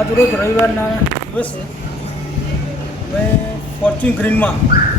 આજ રોજ રવિવારના દિવસે મેં ફોર્ચ્યુન ગ્રીનમાં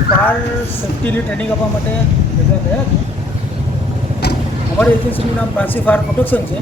ફાયર સેફ્ટીની ટ્રેનિંગ આપવા માટે ભેગા થયા હતા. અમારી એજન્સીનું નામ પ્રાંસી ફાયર પ્રોટેક્શન છે.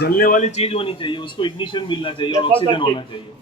जलने वाली चीज होनी चाहिए, उसको इग्निशन मिलना चाहिए और ऑक्सीजन होना चाहिए.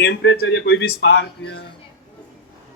टेम्परेचर या कोई भी स्पार्क या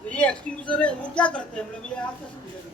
तो ये एक्सटिंग्विशर है वो क्या करते हैं, मतलब ये आप कैसे बुझाएंगे?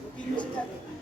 तो तीन में से क्या करते हैं?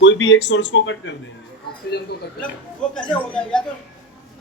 कोई भी एक सोर्स को कट कर देंगे. ऑक्सीजन को कट, मतलब वो कैसे होता है? या तो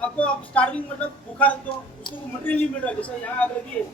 आपको आप स्टार्विंग मतलब भूखा तो उसको मटेरियल नहीं मिल रहा, जैसे यहाँ आग लगी है,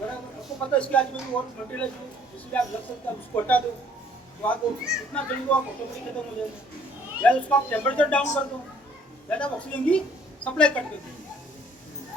बराबर आपको पता है इसके आजू बाजू और मटेरियल है जो इसलिए आप लग सकता है, उसको हटा दो तो आग इतना जल्दी वो आप ऑटोमेटिक खत्म हो जाएगा. या उसको आप टेम्परेचर डाउन कर दो या तो आप ऑक्सीजन की सप्लाई कट कर दो.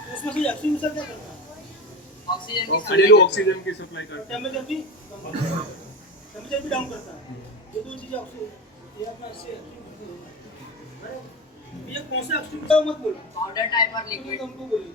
तो उसमें से एक्सटिंग्विशर क्या करता है? ऑक्सीजन की सप्लाई करता है. टेम्परेचर भी डाउन करता है. ये दो चीजें ऑक्सीजन ये अपना से ये कौन सा एक्सटिंग्विशर मत बोलो, पाउडर टाइप और लिक्विड हमको बोलो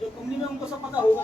जो कंपनी में हमको सब पता होगा.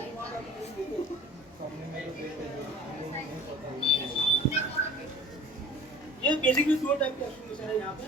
ये बेसिकली दो टाइप के एक्सटिंग्विशर है यहाँ पे,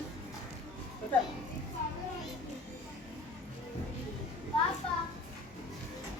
पता है?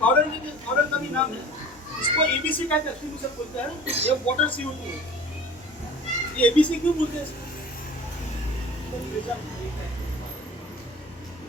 पाउडर का भी नाम है, इसको एबीसी टाइप एक्सटिंग्विशर बोलते हैं. ये वाटर CO2 है. ये एबीसी क्यों बोलते हैं इसको?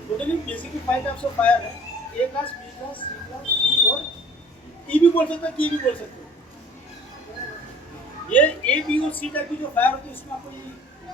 Totally basically 5 types of fire है. ए क्लास, बी क्लास, सी क्लास, डी और ई भी बोल सकते हैं, के भी बोल सकते हैं. ये ए, बी और सी टाइप की जो फायर होती है उसमें आपको ये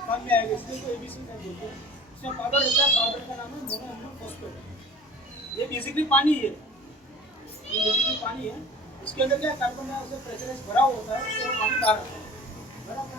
काम में आएगा, इसलिए तो एबीसी टाइप बोलते हैं. इसमें पाउडर रहता है, पाउडर का नाम है मोनोएमिनो फॉस्फेट. ये बेसिकली पानी है, ये बेसिकली पानी है. इसके अंदर क्या कार्बन डाइऑक्साइड प्रेशराइज भरा होता है तो पानी बाहर आता है, बराबर.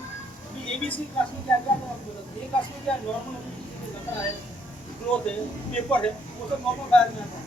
अभी एबीसी क्लास में क्या क्या है आपको बता दें. ए क्लास में क्या नॉर्मल लकड़ा है, क्लॉथ है, पेपर है, वो सब नॉर्मल फायर में आता है.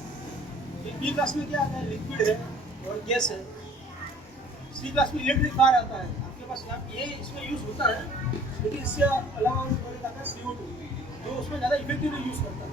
बी क्लास में क्या आता है, लिक्विड है और गैस है. सी क्लास में इलेक्ट्रिक फायर आता है. आपके पास यहाँ ये इसमें यूज होता है, लेकिन इससे अलावा आता है CO2 जो उसमें ज़्यादा इफेक्टिवली यूज करता है.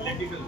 इलेक्ट्रिकल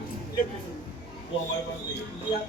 वो हमारे पास नहीं है.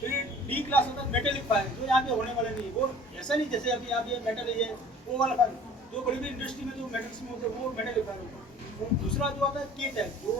फिर डी क्लास होता है मेटेलिक फायर, जो यहाँ पे होने वाला नहीं है. वो ऐसा नहीं जैसे अभी आप ये मेटल है वो वाला फायर, जो बड़ी बड़ी इंडस्ट्री में जो मेटल्स में होते हैं वो मेटेलिक फायर होता है. और दूसरा जो आता है के टाइप, वो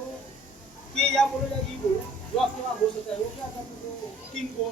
के या बोलो या ई बोलो, जो आपके वहाँ हो सकता है. वो क्या करते हैं, जो कुकिंग को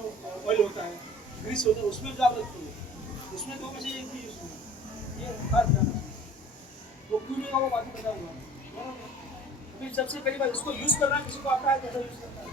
ऑयल होता है, ग्रीस होता है, उसमें जो आप लगती है, उसमें दो में से एक भी यूज होगा. ये खास ध्यान रखना. वो क्यों नहीं होगा वो बाकी बताऊँगा. फिर सबसे पहली बात इसको यूज करना, किसी को आता है कैसा यूज करता है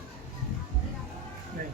नहीं.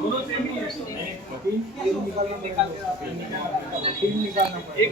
दोनों सेम ही है. एक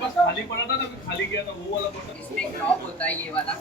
बस खाली पड़ा था ना, खाली गया था वो वाला बटन. इसमें एक नॉब होता है, ये वाला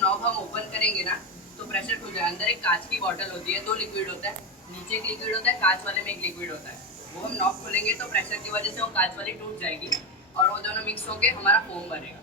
नॉब हम ओपन करेंगे ना तो प्रेशर खुल जाए. अंदर एक कांच की बॉटल होती है, 2 लिक्विड होता है, नीचे एक लिक्विड होता है, कांच वाले में एक लिक्विड होता है. वो हम नॉब खोलेंगे तो प्रेशर की वजह से वो कांच वाली टूट जाएगी और वो दोनों मिक्स होके हमारा फोम बनेगा.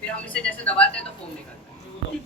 फिर हम इसे जैसे दबाते हैं तो फोम निकलता है.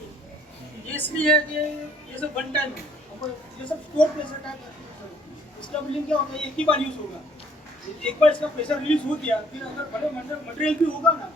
ये इसलिए कि ये सब वन टाइम है, ये सब स्टोर प्रेशर टाइप है. इसका बिलिंग क्या होता है, एक ही बार यूज होगा. एक बार इसका प्रेशर रिलीज हो गया, फिर अगर बड़े मटेरियल भी होगा ना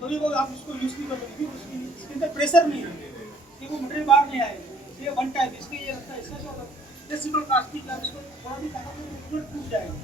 तो भी वो आप उसको यूज नहीं कर सकते. इसके अंदर प्रेशर नहीं है कि वो मटेरियल बाहर नहीं आएगा. ये वन टाइम इसके ये रखता है. इसका क्या होता है, ये सिंपल प्लास्टिक का, इसको थोड़ा भी काटा तो टूट जाएगा.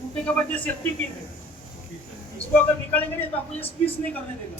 टूटने के बाद ये सेफ्टी पिन है, इसको अगर निकालेंगे नहीं तो आपको ये स्क्वीज नहीं करने देगा,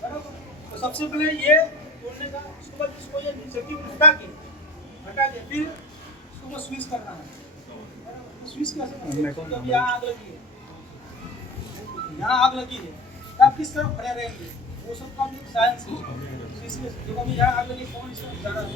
बराबर. तो सबसे पहले ये तोड़ने का, उसके बाद इसको ये सेफ्टी पिन हटा के फिर इसको स्क्वीज करना है. स्विच कैसे करते हैं? तो यहाँ आग लगी है, तो आप किस तरफ खड़े रहेंगे, वो सब का एक साइंस है. जब अभी यहाँ आग लगी कौन इस तरफ जा रहा है,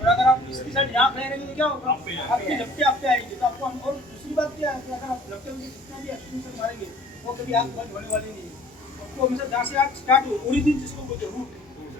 और अगर आप इसकी साइड यहाँ खड़े रहेंगे तो क्या होगा, आपके लपटे आप पे आएंगे. तो आपको और दूसरी बात क्या है कि अगर आप लपटे में जितना भी एक्सटिंग्विशर मारेंगे वो कभी आग बंद होने वाली नहीं है. आपको हमेशा जहाँ से आग स्टार्ट हो, ओरिजिन जिसको बोलते हैं रूट,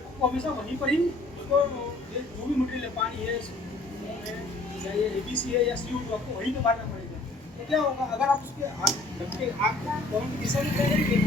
आपको हमेशा वहीं पर ही उसको जो भी मटेरियल है, पानी है या ये एबीसी है या CO2, आपको वहीं पे मारना पड़ेगा. तो क्या होगा, अगर आप उसके आग डाउन की दिशा में करेंगे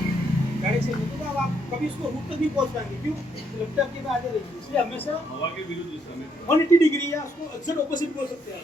डायरेक्शन में, तो आप कभी उसको रूट तक नहीं पहुंच पाएंगे. क्यों, लपटे आपके में आगे रहेगी. इसलिए हमेशा हवा के विरुद्ध दिशा में 180 डिग्री या उसको एक्जेक्ट ऑपोजिट बोल सकते हैं.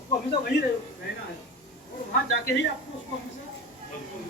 आपको हमेशा वहीं रहना है और वहाँ जाके ही आपको उसको हमेशा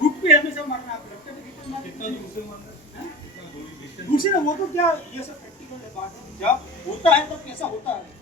रूट पे हमेशा मारना है. आप लपटे मैं कितना दूर से मारना है? हैं? कितना दूरी डिस्टेंस? दूसरी ना वो तो क्या ये सब प्रैक्टिकल है बात है। जब होता है तब कैसा होता है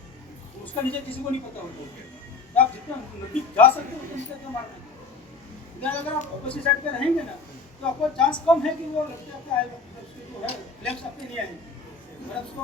उसका नीचे किसी को नहीं पता होता है। तो आप जितना नजदीक जा सकते हो उतना नीचे क्यों मारना है। लेकिन अगर आप ऑपोजिट साइड पे रहेंगे ना तो आपको चांस कम है कि वो लड़के आपके आएगा, उसके जो है फ्लैक्स आपके नहीं आएंगे। अगर आप उसको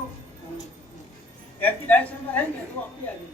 एयर की डायरेक्शन में रहेंगे तो आपके आएंगे।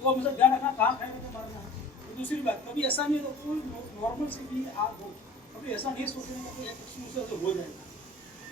तो हमेशा ध्यान रखना कहाँ खाएगा तो मारना है। तो दूसरी बात कभी ऐसा नहीं है तो कोई नॉर्मल से भी आग हो, कभी ऐसा नहीं सोचेंगे कि एक दूसरे से हो जाएगा।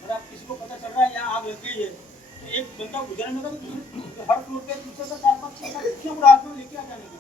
अगर आप किसी को पता चल रहा है यहाँ आग लग गई है तो एक बंदा गुजरने लगा तो हर फ्लोर पे दूसरे का 4-5-6 इतना बुरा आदमी लेके आ जाने का।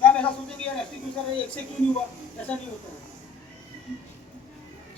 क्या आप ऐसा सोचेंगे यार एक्सटिंग्विशर है एक से क्यों नहीं हुआ, ऐसा नहीं होता है।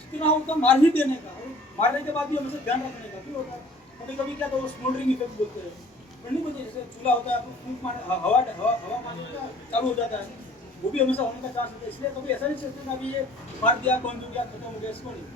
जितना हो उतना मार ही देने का और मारने के बाद भी हमेशा ध्यान रखने का। क्यों होता है कभी कभी क्या तो स्मोल्डरिंग इफेक्ट बोलते हैं, ठंडी में जैसे चूल्हा होता है आपको फूंक मार हवा मारने का चालू हो जाता है, वो भी हमेशा होने का चांस होता है। इसलिए कभी ऐसा नहीं सोचते ना अभी ये मार दिया बंद हो गया खत्म हो गया, इसको नहीं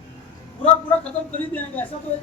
पूरा खत्म कर ही देने का। ऐसा तो एक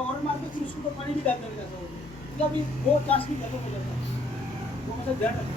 और मार के फिर उसको तो पानी भी डाल देने का ऐसा होता है, अभी वो चांस भी खत्म हो जाता है। वो हमेशा ध्यान रखना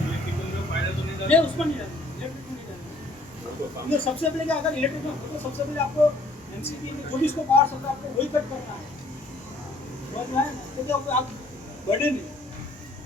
इलेक्ट्रिकल में फायदा तो नहीं नहीं, डालता? उसको नहीं डालना, इलेक्ट्रिक को नहीं डालना। तो सबसे पहले क्या अगर इलेक्ट्रिक में तो सबसे पहले आपको एमसीबी में जो भी इसको पावर सकता है आपको वही कट करना है, समझ में आया ना? तो क्या आप बढ़े नहीं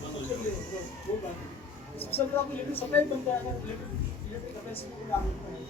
वो बात है। सबसे पहले आपको इलेक्ट्रिक सप्लाई बनता है। अगर इलेक्ट्रिक कैपेसिटी को लागू करें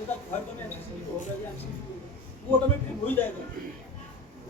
तो घर में एमसीबी को होगा या एमसीबी को होगा वो ऑटोमेटिक हो ही जाएगा।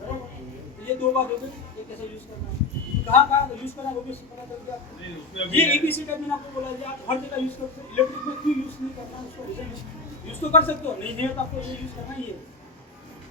तो ये दो बात हो गई, ये कैसे यूज़ करना है, कहाँ यूज़ करना है वो भी पता चल गया आपको। नहीं, उसमें अभी ये एबीसी टाइप मैंने आपको बोला है आप हर जगह यूज़ करते हो। इलेक्ट्रिक में क्यों यूज़ नहीं करना है उसका रीज़न यूज़ तो कर सकते हो, नहीं है तो आपको ये यूज़ करना ही है।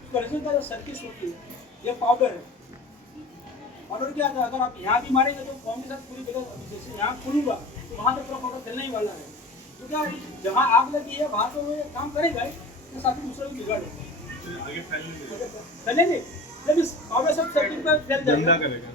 उसका रीज़न का जो सर्किट होती है ये पाउडर है। पाउडर क्या था अगर आप यहाँ भी मारेंगे तो फॉर्म के साथ पूरी जगह जैसे यहाँ खुलूंगा तो वहाँ तक पूरा पाउडर चलने ही वाला है। तो क्या जहाँ आग लगी है वहाँ तो वो काम करेगा ही, तो साथ ही दूसरे को बिगाड़ेगा आगे फैलने चलेंगे। जब इस पाउडर सब सर्किट पर फैल गंदा जाएगा करेगा।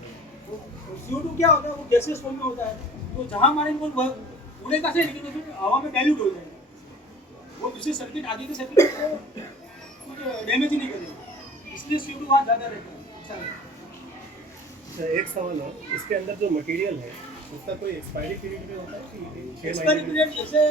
CO2 क्या होता है वो गैसेस फॉर्म में होता है, तो जहाँ मारेंगे वो उड़ेगा से लेकिन फिर हवा में डाइल्यूट हो जाएगा। वो दूसरी सर्किट आगे की सर्किट को कुछ डैमेज ही नहीं करेगा, इसलिए CO2 वहाँ ज़्यादा रहता है। अच्छा है। एक सवाल है, इसके अंदर जो मटेरियल है उसका कोई एक्सपायरी पीरियड भी होता है कि 6 एक्सपायरी महीने पीरियड जैसे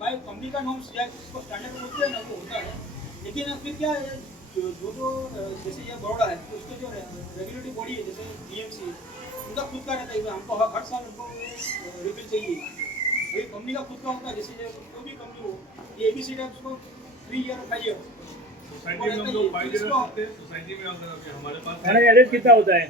बाय कंपनी का नॉर्म्स या इसको स्टैंडर्ड बोलते हैं ना वो होता है। लेकिन फिर क्या है जो जैसे ये बड़ौदा है तो उसके जो रेगुलेटरी बॉडी है जैसे DMC उनका खुद का रहता है, हमको हर साल उनको रिफिल चाहिए। ये कंपनी का खुद का होता है, जैसे कोई भी कंपनी हो ये ABC टाइप उसको 3 ईयर 5 ईयर सोसाइटी में हम लोग 5 ईयर रखते हैं। सोसाइटी में अगर अभी हमारे पास ऑन एवरेज कितना होता है?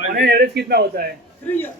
ऑन एवरेज कितना होता है? 3 ईयर।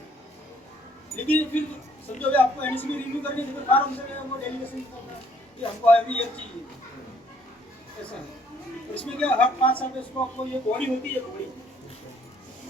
लेकिन फिर समझो अभी आपको NOC में रिन्यू करने के बाद हमसे वो डेलीगेशन करना है कि हमको एवरी ईयर चाहिए, ऐसा है। तो इसमें क्या हर 5 साल में इसको आपको ये बॉडी होती है बॉडी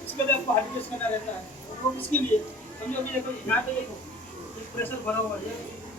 इसके लिए आपको हार्ड टेस्ट करना रहता है। और वो किसके लिए समझो अभी देखो यहाँ पे देखो एक प्रेशर भरा हुआ है,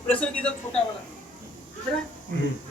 प्रेशर की तरफ छोटा वाला दिख रहा है,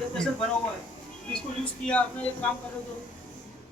ये प्रेशर भरा हुआ है, इसको यूज़ किया आपने एक काम करो तो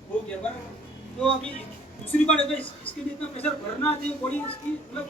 हो गया बराबर। तो अभी दूसरी बात है इसके लिए इतना प्रेशर भरना चाहिए बॉडी इसकी मतलब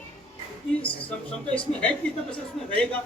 इतनी क्षमता इसमें है कि इतना प्रेशर उसमें रहेगा,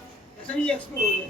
ऐसा नहीं एक्सप्लोर हो जाए।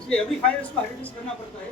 इसलिए एवरी 5 ईयर्स को हार्ड टेस्ट करना पड़ता है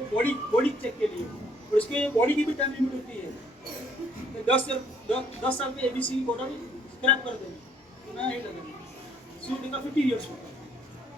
बॉडी चेक के लिए। और इसके बॉडी की भी टाइम लिमिट होती है तो 10 साल पे ABC बॉटल स्क्रैप कर देंगे तो नया नहीं लगेगा। CO2 का 50 ईयर्स होता है।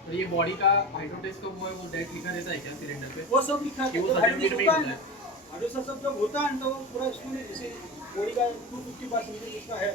तो ये बॉडी का हाइड्रोटेस्ट का वो है वो डेट लिखा रहता है क्या सिलेंडर पे? वो सब लिखा कि है वो सर्टिफिकेट में ही होता है? हाइड्रोटेस्ट सब जब होता है तो पूरा इसमें जैसे बॉडी का 250% इसका है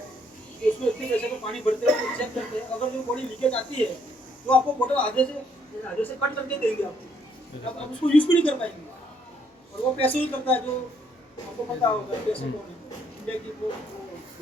तो उसमें इतने पैसे का पानी भरते हैं चेक करते हैं। अगर जो बॉडी लीकेज आती है तो आपको बोतल आधे से कट करके देंगे आपको, अब उसको यूज़ भी नहीं कर पाएंगे। और वो पैसे ही करता है जो आपको पता होगा पैसे कौन है इंडिया की वो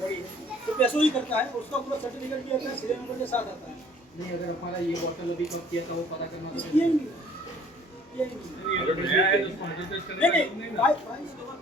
बॉडी है तो पैसों ही करता है। उसका पूरा सर्टिफिकेट भी आता है सीरियल नंबर के साथ आता है। नहीं अगर हमारा ये बॉटल अभी कब किया था वो पता करना तो किया ही नहीं, किया ही नहीं। अगर नया है तो उसको हार्ड टेस्ट करने का नहीं नहीं ना।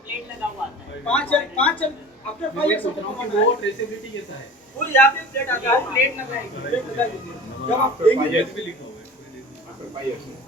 प्लेट लगा हुआ आता है। 5 आफ्टर 5 मैं ईयर्स सोच रहा हूँ कि वो ट्रेसेबिलिटी कैसा है? वो यहाँ पे प्लेट आता है, प्लेट लगाएंगे, प्लेट लगा दीजिए जब आप देंगे ये भी लिखा हुआ है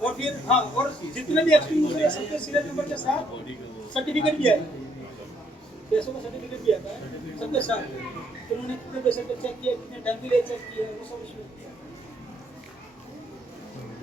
और फिर हाँ और जितने भी एक्सटिंग्विशर है सबके सीरियल नंबर के साथ बॉडी का वो सर्टिफिकेट भी है, पैसों का सर्टिफिकेट भी आता है सबके साथ। तो उन्होंने कितने पैसे पे चेक किया, कितने टाइम के लिए चेक किया, वो सब इसमें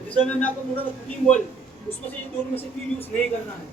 जैसे मैंने आपको बोला था कुकिंग ऑयल उसमें से ये दोनों में से कोई यूज़ नहीं करना है।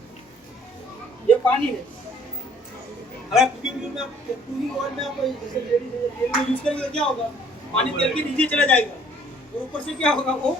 ये पानी है, अगर कुकिंग ऑयल में आप कुकिंग ऑयल में आप जैसे लेडीज तेल में यूज़ करेंगे तो क्या होगा पानी तेल के नीचे चला जाएगा और ऊपर से क्या होगा वो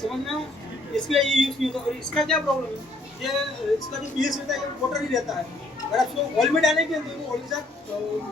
समझ में आया? इसके ये यूज नहीं होता। और इसका क्या प्रॉब्लम है, ये इसका जो पीएच रहता है ये वाटर ही रहता है। अगर आप इसको ऑयल में डालेंगे तो वो ऑयल के साथ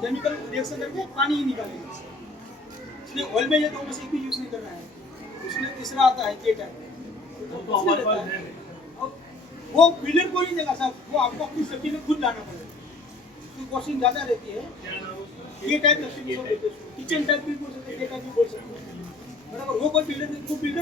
केमिकल रिएक्शन करके पानी ही निकालेंगे, इसलिए ऑयल में ये दो में से एक भी यूज नहीं करना है। उसमें तीसरा आता है के टाइप, तो हमारे पास है वो बिल्डर को नहीं देगा साहब, वो आपको अपनी सेफ्टी में खुद लाना पड़ेगा। तो कॉस्टिंग ज़्यादा रहती है। ये टाइप किचन टाइप भी बोल सकते हैं, ये टाइप भी बोल सकते हैं, बराबर। वो कोई बिल्डर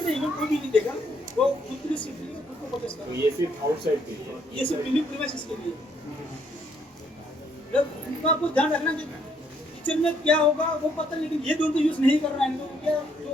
नहीं, इवन कोई भी नहीं देगा, वो खुद की सेफ्टी में खुद को प्रोटेक्ट करेगा। ये सिर्फ आउटसाइड के लिए, ये सिर्फ बिल्डिंग प्रीमाइसेस के लिए। जब इनको आपको ध्यान रखना कि किचन में क्या होगा वो पता नहीं, लेकिन ये दोनों तो यूज नहीं करना है इनको, क्या जो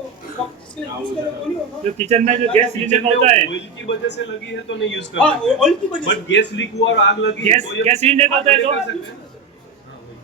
इसके लिए यूज करें वो नहीं होगा। जो किचन में जो गैस सिलेंडर का होता है, ऑयल की वजह से लगी है तो नहीं यूज हाँ, करना, ऑयल की वजह बट से गैस लीक हुआ और आग लगी गैस सिलेंडर का होता है कर तो सकते हैं।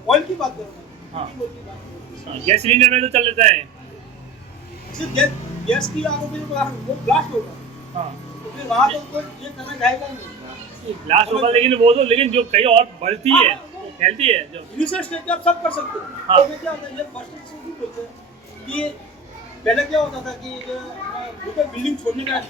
ऑयल की बात कर रहा हूँ। हाँ, गैस सिलेंडर में तो चल लेता है। सिर्फ गैस की आग में वो ब्लास्ट होगा, हाँ, तो फिर वहाँ तो कोई ये करना जाएगा ही नहीं। लास्ट होगा, लेकिन वो तो लेकिन जो कहीं और बढ़ती है वो फैलती है जो। इनिशियल स्टेज पे आप सब कर सकते हो। हाँ। तो क्या होता है, ये फर्स्ट स्टेज भी बोलते हैं कि पहले क्या होता था कि जो बिल्डिंग छोड़ने का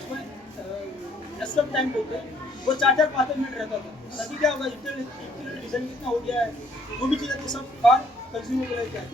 जिसमें टाइम बोलते हैं वो 4-4-5 मिनट रहता था। अभी क्या होगा, इंटीरियर डिजाइन कितना हो गया है, जो भी चीज़ें सब बाहर कंज्यूमेबल है क्या है।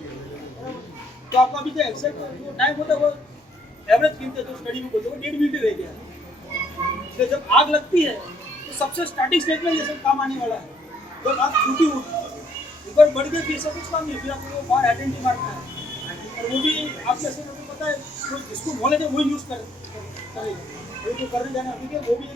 तो आपका अभी जो एक्सेप्ट जो टाइम होता है वो एवरेज गिनते तो स्टडी में बोलते हैं वो 1.5 मिनट रह गया। तो जब आग लगती है तो सबसे स्टार्टिंग स्टेज में ये सब काम आने वाला है। जब आग छूटी होगी एक बार बढ़ गई फिर सब कुछ काम नहीं, फिर आपको बाहर आइडेंटिटी मारना है। और वो भी आप जैसे लोगों को पता है, तो जिसको नॉलेज है वो यूज़ करेगा। वो जो करने जाना ठीक है, वो भी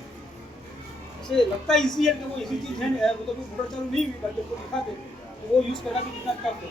ऐसे लगता है इजी है कि वो इसी चीज़ है, वो तो मोटर चालू नहीं हुई बाकी आपको दिखाते तो वो यूज़ करना भी कितना टफ है।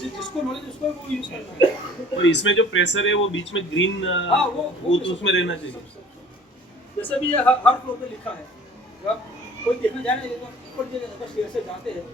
जिसको नॉलेज उसको वो यूज़ करना है। और इसमें जो प्रेशर है वो बीच में ग्रीन हाँ, वो तो उसमें रहना चाहिए। जैसे भी ये हर फ्लोर पे लिखा है, जब आप कोई देखने जा रहे हैं तो ऊपर जो अगर स्टेयर से जाते हैं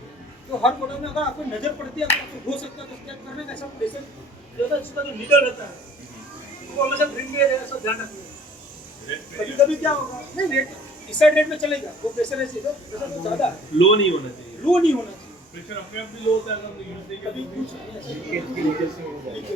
तो हर फोटो में अगर आपको नजर पड़ती है, अगर आपको हो सकता है तो चेक करने का ऐसा प्रेशर जो होता है, जिसका जो लीडर रहता है वो हमेशा ग्रीन में ऐसा ध्यान रखना। कभी कभी क्या होगा, नहीं रेट इस साइड रेट में चलेगा, वो प्रेशर ऐसे तो प्रेशर तो ज़्यादा है, लो नहीं होना चाहिए, लो नहीं होना चाहिए। प्रेशर अपने आप भी लो होता है, कभी कुछ लीकेज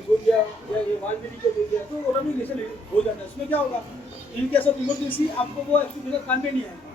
हो गया या ये वाल में लीकेज हो गया तो ऑटोमेटिक नीचे हो जाता है। उसमें क्या होगा, इन केस ऑफ इमरजेंसी आपको वो एक्चुअली काम में नहीं आएगा।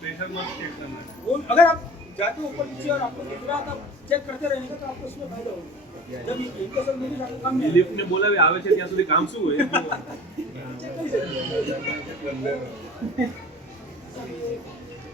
प्रेशर मत चेक करना है। वो अगर आप जाते हो ऊपर नीचे और आपको दिख रहा था चेक करते रहने का तो आपको उसमें फायदा होगा। जब इनके सब नहीं आपको काम नहीं लिफ्ट ने बोला भी आवे છે ત્યાં સુધી કામ શું હોય।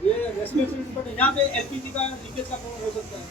ये रेस्पिरेटरी बट यहाँ पे एलपीजी का लीकेज का प्रॉब्लम हो सकता है।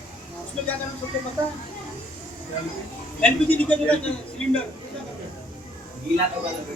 उसमें क्या करना सबको पता है, एलपीजी लीकेज होता है सिलेंडर क्या करते हैं गीला तो गलत है।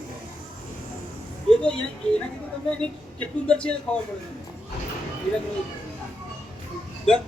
ये तो ये ना कि तो તમને કેટલું દર છે ખબર પડે છે। દર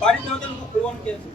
બારી દરવાજા લોકો ખોલવાનું કહે છે,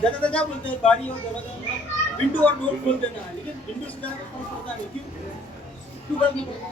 ज़्यादातर क्या बोलते हैं बारी और दरवाजा विंडो और डोर खोल देना है, लेकिन विंडो से ज़्यादा फर्क पड़ता नहीं। क्यों फर्क नहीं पड़ता,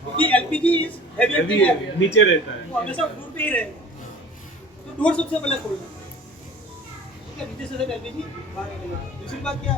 क्योंकि एलपीजी इज हेवी है, नीचे रहता है, वो हमेशा फ्लोर पे ही रहेगा। तो डोर सबसे पहले खोलना, ठीक है, नीचे से जब एलपीजी बाहर निकलेगा। दूसरी बात क्या,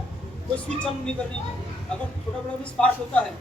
कोई स्विच चालू नहीं करनी है, अगर छोटा बड़ा भी स्पार्क होता है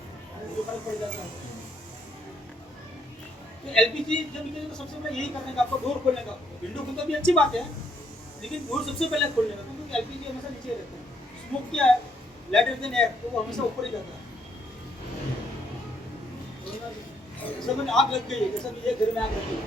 तो फर्क पड़ जाता है। तो एलपीजी जब निकले तो सबसे पहले यही करने का, आपको डोर खोलने का। विंडो खुलना भी अच्छी बात है, लेकिन डोर सबसे पहले खोलने का, क्योंकि एलपीजी हमेशा नीचे रहता है। स्मोक क्या है, लाइटर देन एयर, तो वो हमेशा ऊपर ही जाता है। जैसे मैंने आग लग गई है, जैसे ये घर में आग लग गई,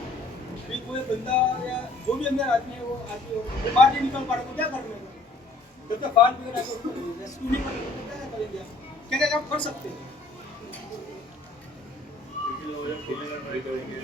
अभी कोई बंदा या जो भी अंदर आदमी है वो आदमी वो बाहर नहीं निकल पा रहा तो क्या कर लेगा, जब तक फायर ब्रिगेड आकर उसको रेस्क्यू नहीं करेंगे तो क्या करेंगे आप, क्या क्या आप कर सकते हैं।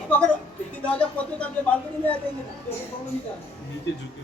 अब अगर खिड़की दरवाजा खोलते तो आप ये बालकनी में आ जाएंगे ना, तो प्रॉब्लम नहीं क्या है। नीचे झुके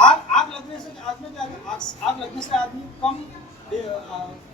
आग लगने से आदमी क्या है, आग लगने से आदमी कम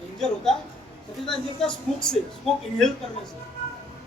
इंजर होता है, सबसे ज़्यादा इंजर होता है स्मोक से, स्मोक इनहेल करने से।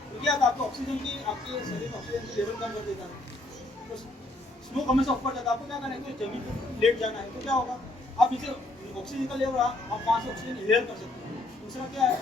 तो क्या होता है, आपको ऑक्सीजन की आपके शरीर में ऑक्सीजन की लेवल कम कर देता है, तो स्मोक हमेशा ऊपर जाता है। आपको क्या करना है, जमीन पर लेट जाना है, तो क्या होगा, आप नीचे ऑक्सीजन का लेवल आप वहाँ से ऑक्सीजन इनहेल कर सकते हैं। दूसरा क्या है,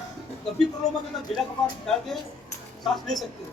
जब भी प्रॉब्लम होता है तो गीला कपड़ा डाल के सांस ले सकते हो,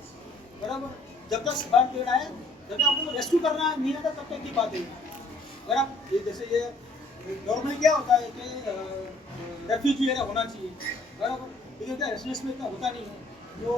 बराबर। जब तक फायर ब्रिगेड आए, जब आपको रेस्क्यू करना नहीं आता तब तक की बात है। अगर आप ये जैसे ये नॉर्मली क्या होता है कि रेफ्यूजी एरिया होना चाहिए, बराबर, लेकिन क्या रेसिडेंस में इतना होता नहीं है, तो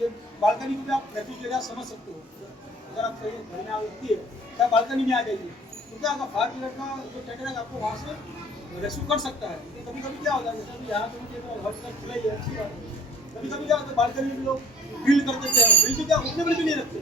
ये बालकनी को भी आप रेफ्यूजी एरिया समझ सकते हो। अगर आप कहीं घर में आग लगती है क्या बालकनी में आ जाइए, तो क्या आपका फायर ब्रिगेड का जो टेंडर है आपको वहाँ से रेस्क्यू कर सकता है। लेकिन कभी कभी क्या होता है, जैसे अभी यहाँ तो मुझे हॉल का खुला ही है, अच्छी बात है। कभी कभी क्या होता है, बालकनी में लोग ग्रिल कर देते हैं, ग्रिल भी क्या उतने बड़े भी नहीं रखते।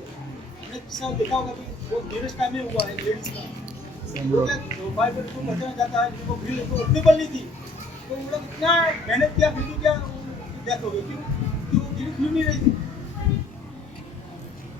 हमने सब देखा होगा कि वो नीरज टाइम में हुआ है लेडीज का, वो क्या 5 बेडरूम बचाना जाता है, जिनको ग्रिल तो उतने बड़ी नहीं थी, तो वो लोग इतना मेहनत किया, फिर भी क्या डेथ हो गई, क्योंकि वो ग्रिल खुल नहीं रही थी।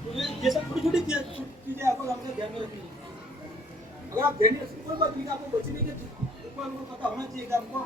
तो ये सब छोटी छोटी चीज़ें आपको हमसे ध्यान में रखनी है। अगर आप ध्यान रखें कोई बात नहीं, आपको बचने के ऊपर आपको पता होना चाहिए कि आपको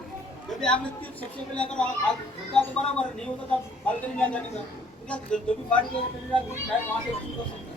जब भी आग लगती है तो सबसे पहले अगर आग होता तो बराबर है, नहीं होता तो आप बालकनी में आ जाने का, तो क्या जब भी फाइट करें पहले आग शायद वहाँ से शुरू कर सकते हैं,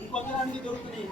उनको अंदर आने की जरूरत नहीं है।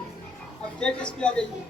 आप स्टेज पे आ जाइए,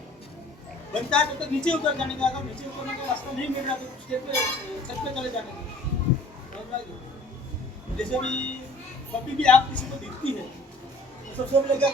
बनता है तब तक नीचे उतर जाने का, अगर नीचे उतरने का रास्ता नहीं मिल रहा तो स्टेज पे छत पे चले जाने का। जैसे भी कभी भी आग किसी को दिखती है तो सबसे पहले क्या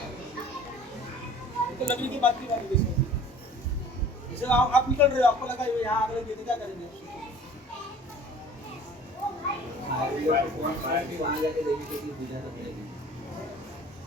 तो लगने की बात की बात है। जैसे आप निकल रहे हो, आपको लगा यहाँ आग लगी तो क्या करेंगे?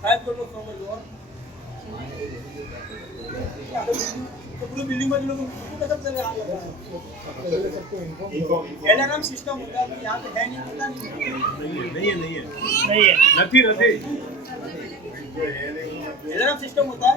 फायर कर लो, फोन कर लो, और तो पूरी बिल्डिंग में लोग पता चले आग लगा है। अलार्म सिस्टम होता है कि यहाँ पे है नहीं, पता नहीं है। नथी अलार्म सिस्टम होता है,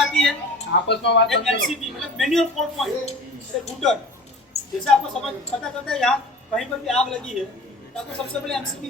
आती है आपस में बात करते MCP मतलब मैनुअल फॉल्ट पॉइंट फुटर। जैसे आपको समझ पता चलता है यहाँ कहीं पर भी आग लगी है तो आपको सबसे पहले MCP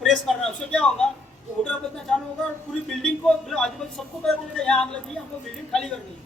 प्रेस करना है। उससे क्या होगा, वो होटल कितना चालू होगा और पूरी बिल्डिंग को मतलब आजू बाजू सबको पता चलेगा यहाँ आग लगी है, हमको बिल्डिंग खाली करनी है।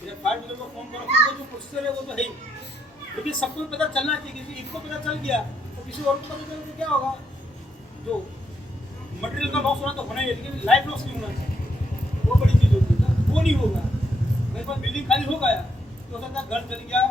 फिर फायर ब्रिगेड को फोन करो, फिर जो प्रोसीजर है वो तो है ही, लेकिन सबको पता चलना चाहिए। क्योंकि इसको पता चल गया तो किसी और को पता चल तो क्या होगा, जो मटेरियल का लॉस होना तो होना ही है, लेकिन लाइफ लॉस नहीं होना चाहिए, वो बड़ी चीज़ होती है। वो नहीं होगा, मेरे पास बिल्डिंग खाली हो गया तो हो सकता है घर जल गया,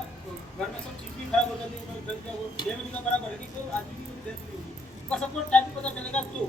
घर में सब चीज़ भी खराब हो जाती है, जल गया, वो डैमेज का बराबर है कि कोई आदमी की कोई डेथ नहीं होगी। बस सबको टाइम पे पता चलेगा तो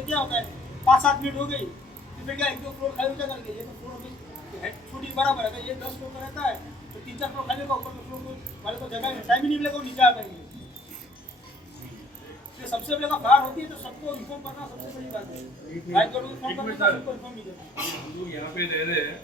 क्या होता है 5-7 मिनट हो गई तो फिर क्या 1-2 फ्लोर खाली होता करके, ये तो फ्लोर अभी छोटी बराबर है, ये 10 फ्लोर का रहता है तो 3-4 फ्लोर खाली होगा, ऊपर के फ्लोर वाले को जगह टाइम ही नहीं मिलेगा, वो नीचे आ पाएंगे। सबसे पहले फायर होती है तो सबको इन्फॉर्म करना सबसे बड़ी बात है। फायर करो इन्फॉर्म करना, सबको इन्फॉर्म नहीं करना। हम लोग यहाँ पे रह रहे हैं,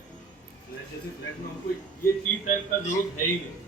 जैसे फ्लैट में हमको ये टी टाइप का जरूरत है ही नहीं,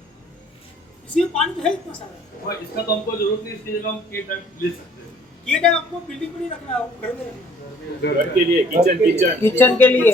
इसमें पानी तो है इतना सारा, और इसका तो हमको जरूरत नहीं, इसकी जगह हम के टाइप ले सकते हैं। ये टाइम आपको बिल्डिंग में नहीं रखना है, घर में रखना है। घर के लिए किचन के लिए किचन के लिए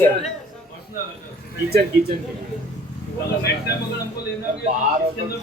अगर नेक्स्ट टाइम अगर हमको लेना भी है इसके अंदर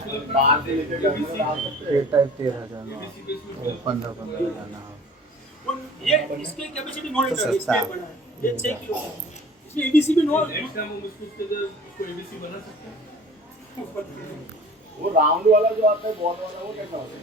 टाइप 13,000 15,000 ये इसकी कैपेसिटी मॉनिटर है, इसमें बड़ा है, ये 6 किलो का है। इसमें एबीसी भी नो, नेक्स्ट टाइम हम इसको एबीसी बना सकते हैं। वो राउंड वाला जो आता है बॉल वाला वो कैसा होता है?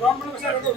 राउंड में कैसा रहता है,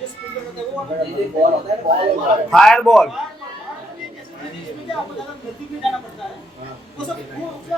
जिस स्प्रिंकलर रहता है वो वाला ये बॉल होता है, बॉल फायर बॉल इसमें क्या आपको ज्यादा नजदीक में जाना पड़ता है, वो सब वो उसमें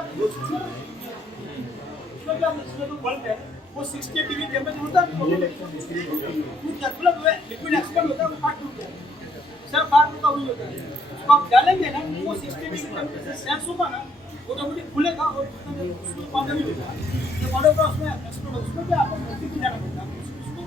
क्या इसमें जो बल्ब है वो 60 डिग्री टेंपरेचर होता है, वो क्या मतलब लिक्विड एक्सपेंड होता है, वो फाट टूट जाए सर, फाट का वही होता है। उसको आप डालेंगे ना वो 60 डिग्री टेंपरेचर सेंस होगा ना, ऑटोमेटिक खुलेगा और उसमें पाउडर भी होगा, जो पाउडर का उसमें एक्सपेंड होगा, उसमें क्या आपको नजदीक में जाना पड़ता है, उसको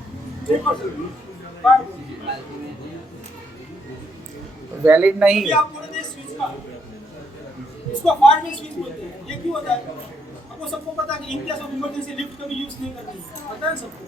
चेक कर सकते हैं फायर वैलिड नहीं ये आप बोले थे स्विच का, इसको फायर में स्विच बोलते हैं। ये क्यों होता है, आपको सबको पता है कि in case of emergency lift कभी यूज नहीं करनी, पता है सबको,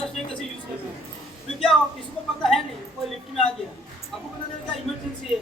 जस्ट ये कैसे यूज करते हैं। फिर क्या हो, किसी को पता है नहीं, कोई लिफ्ट में आ गया, आपको पता चल गया इमरजेंसी है,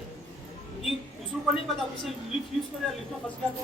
कि दूसरों को नहीं पता, किसी लिफ्ट यूज कर रहा है, लिफ्ट में फंस गया तो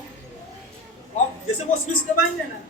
और जैसे वो स्विच दबाएंगे ना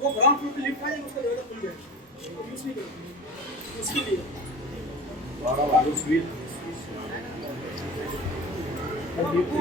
वो ग्राउंड फ्लोर पे लिफ्ट आ जाएगी, उसका दरवाजा खुल जाएगा, यूज नहीं करेंगे उसके लिए।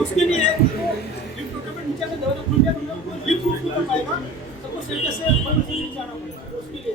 उसके लिए लिफ्ट ऑटोमेटिक नीचे से दरवाजा खुल गया तो लिफ्ट यूज नहीं कर पाएगा, सबको सही से बंद से नीचे आना पड़ेगा, उसके लिए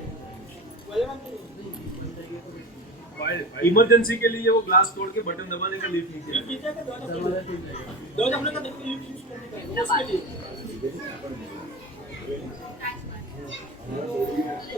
इमरजेंसी के लिए वो ग्लास तोड़ के बटन दबाने का लिफ्ट नीचे नीचे का दरवाजा हमने का देखो लिफ्ट यूज करने का उसके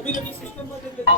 लिए अभी सिस्टम पर देख लेते हैं।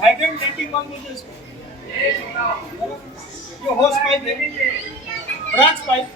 हाइड्रेंट डेंटिंग बल्ब है इसको, ये होस पाइप है, ब्रांच पाइप,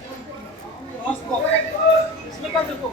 होस बॉक्स, इसमें क्या देखो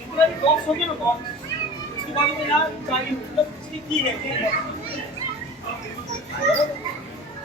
इतना बॉक्स हो गया ना बॉक्स, उसके बाद में यहाँ चाबी मतलब इसकी की है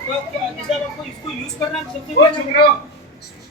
तो जैसे आपको इसको यूज करना है सबसे पहले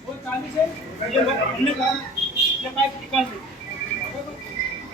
वो चाबी से ये हमने कहा ये पाइप निकाल दो।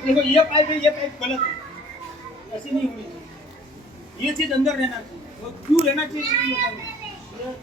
देखो ये पाइप है, ये पाइप गलत है, ऐसी नहीं होनी चाहिए, ये चीज अंदर रहना चाहिए। वो क्यों रहना चाहिए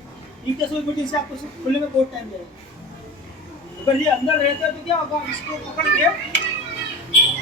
इनके सोच में से आपको खुलने में बहुत टाइम लगेगा। अगर ये अंदर रहता है तो क्या होगा, इसको पकड़ के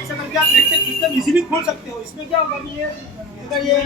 ऐसा करके आप एकदम इजीली खोल सकते हो। इसमें क्या होगा कि ये अगर ये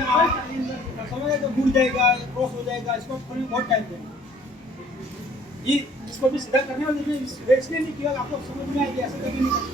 समझ तो घूट जाएगा, क्रॉस हो जाएगा, इसको खोलने में बहुत टाइम लगेगा। ये इसको भी सीधा करने वाले इसलिए नहीं किया, आपको समझ में आएगी ऐसे कभी नहीं करते।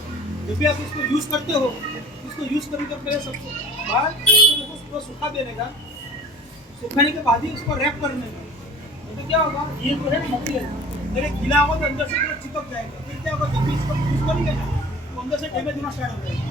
जब भी आप इसको यूज़ करते हो, इसको यूज़ करने के पहले सबसे बाद इसको सूखा देने का, सुखाने के बाद ही इसको रैप करने का। तो क्या होगा, ये जो है मटेरियल अगर गीला होगा तो अंदर से पूरा चिपक जाएगा। फिर क्या होगा, जब भी इसको यूज़ करेंगे ना तो अंदर से डैमेज होना स्टार्ट हो जाएगा।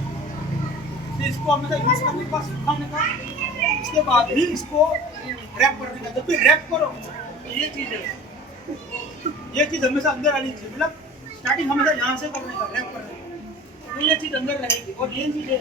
तो इसको हमेशा यूज़ करने के बाद सुखाने का, इसके बाद ही इसको रैप करने का। जब भी रैप करो ये चीज़ है, ये चीज़ हमेशा अंदर आनी चाहिए। मतलब स्टार्टिंग हमेशा यहाँ से करने का, रैप करने का, तो ये चीज़ अंदर रहेगी। और ये चीज़ है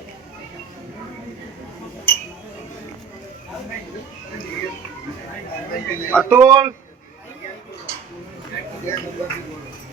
अतुल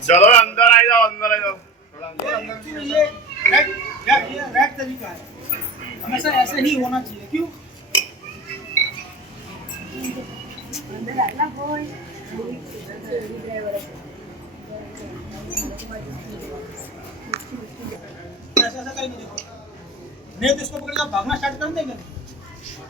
चलो अंदर आ जाओ, अंदर आ जाओ। ये रैप तरीका है, हमेशा ऐसे ही होना चाहिए। क्यों? ऐसा करेंगे, देखो नहीं तो इसको पकड़ के भागना स्टार्ट कर देंगे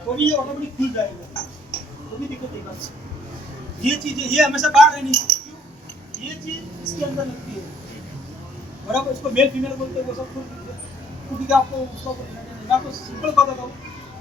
तो भी ये ऑटोमेटिक खुल जाएगा, तो भी दिक्कत नहीं। ये चीज़ ये हमेशा बाहर रहनी चाहिए। ये चीज़ इसके अंदर लगती है बराबर, इसको मेल फीमेल बोलते हैं, वो सब क्योंकि आपको उसको आपको सिंपल कर देता हूँ।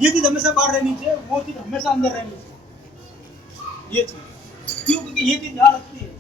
ये चीज़ हमेशा बाहर रहनी चाहिए, वो चीज़ हमेशा अंदर रहनी चाहिए। ये चीज़ क्यों? क्योंकि ये चीज़ यहाँ लगती है।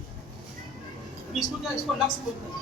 इसको क्या, इसको लक्स बोलते हैं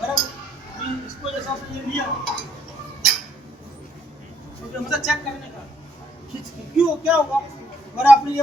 बराबर। इसको जैसा ये लिया तो हमेशा चेक करने का, खींच के क्यों क्या होगा, अगर आपने ये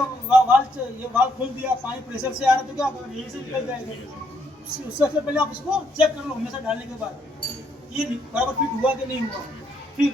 वाल खोल दिया, पानी प्रेशर से आ रहा है तो क्या होगा, यहीं से निकल जाएगा। उससे पहले आप उसको चेक कर लो हमेशा डालने के बाद, ये बराबर फिट हुआ कि नहीं हुआ। फिर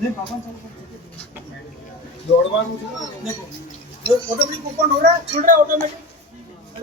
देखो जो ऑटोमेटिक ओपन हो रहा है, खुल रहा है ऑटोमेटिक।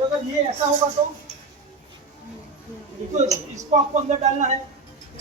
अगर ये ऐसा होगा तो इसको आपको अंदर डालना है,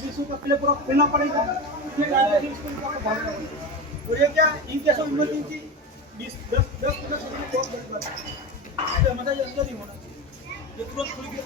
इसको पहले पूरा खोलना पड़ेगा, फिर डालने के इसको आपको भागना पड़ेगा। और ये क्या, in case of emergency 10 minute से बहुत बड़ी बात है, तो हमेशा ये अंदर ही होना चाहिए। ये तुरंत खुल गया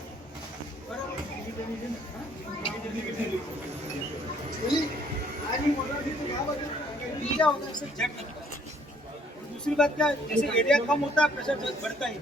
क्या होता है, इससे जेट लगता है। दूसरी बात क्या है, जैसे एरिया कम होता है प्रेशर बढ़ता ही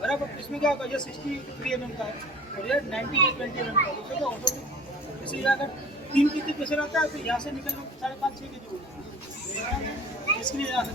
बराबर। इसमें क्या होगा, ये 63 mm का है और ये 90-20 mm का है। उससे क्या ऑटोमेटिक इसलिए अगर 3 kg प्रेशर आता है तो यहाँ से निकलना 5.5-6 kg होता है। इसलिए यहाँ से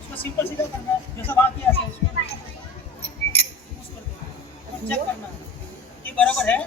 इसको सिंपल सीधा करना है, जैसा बात किया ऐसा इसको चेक करना है कि बराबर है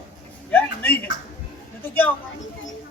या नहीं है। नहीं तो क्या होगा,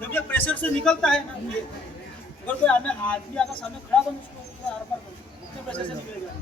जब ये प्रेशर से निकलता है ना, ये अगर कोई आदमी अगर सामने खड़ा बन उसको आर पार उतने प्रेशर से निकलेगा।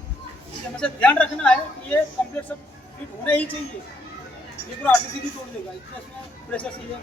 इसलिए हमेशा ध्यान रखना है कि ये कंप्लीट सब फिट होना ही चाहिए। ये पूरा आर्टिफिशियल तोड़ देगा इतना, इसमें प्रेशर से ये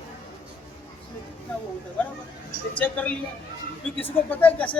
कितना वो होता है बराबर। ये चेक कर लिया, फिर किसी को पता है कैसे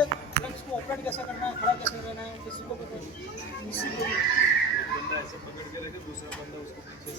इसको ऑपरेट कैसे करना है, खड़ा कैसे रहना है, किसी को पता है। किसी को बंदा ऐसे पकड़ के रखे, दूसरा बंदा उसको पीछे से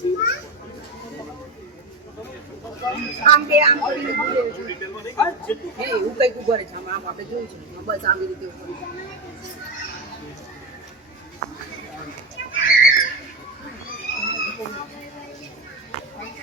આમ કે આમ કરીને બોલે છે डिटेल में नहीं હે હું કઈ ઉભા રહે છે આમ આપણે જોઉં છે બસ આવી રીતે ઉભા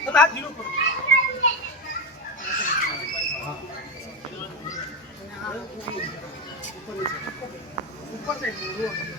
तो आप जीरो करो। ऊपर से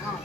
हाँ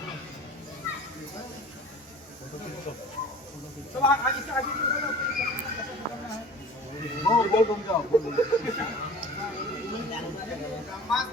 सब आगे से आगे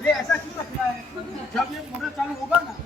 ये ऐसा क्यों रखना है, जब ये मोटर चालू होगा ना तो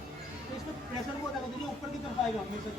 इसको प्रेशर को देखो ऊपर की तरफ आएगा हमेशा।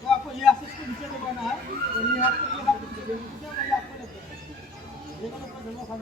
तो आपको ये हाथ से इसको नीचे दबाना है और ये हाथ को ये हाथ आपको देखो तो जमा खान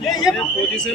ये पोजीशन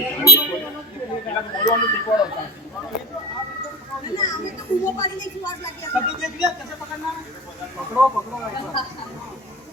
सब देख लिया कैसे पकड़ना है?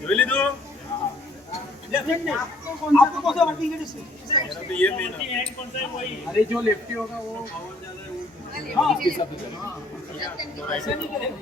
जोली दो लेफ्ट हैंड नहीं, आपको कौन सा वर्किंग है इससे? तो ये मेन हैंड कौन सा है वही अरे जो लेफ्टी होगा वो हाँ ऐसे नहीं करेंगे।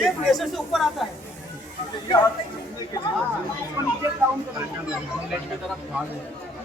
ये प्रेशर से ऊपर आता है।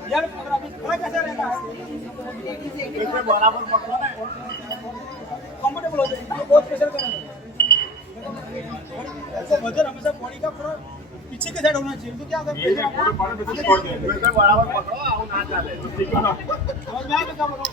यार पकड़ा कैसे रहता है? बराबर पकड़ो ना कंफर्टेबल हो जाए, बहुत प्रेशर करेंगे। ऐसा वजन हमेशा बॉडी का पूरा पीछे के साइड होना चाहिए। तो क्या करते हैं बराबर पकड़ो आओ ना चले समझ में आया क्या बोलो?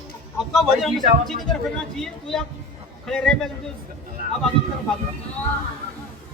आपका वजन हमेशा पीछे की तरफ रहना चाहिए, तो आप खड़े रह पे आप आगे की तरफ भागो।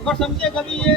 अगर समझे कभी ये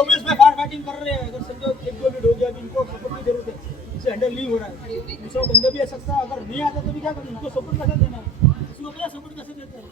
ऑफिस में फायर फाइटिंग कर रहे हैं, अगर समझो एक दो मिनट हो गया, अभी इनको सपोर्ट की जरूरत है, इसे हैंडल नहीं हो रहा है, दूसरा बंदा भी आ सकता है, अगर नहीं आता तो भी क्या करें, इनको सपोर्ट कैसे देना है? इसको क्या सपोर्ट कैसे देते हैं?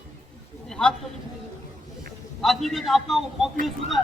हाथ कभी हाथ में तो आपका कॉन्फिडेंस होगा,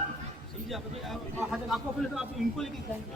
समझिए आपका कॉन्फिडेंस आप इनको लेके जाएंगे।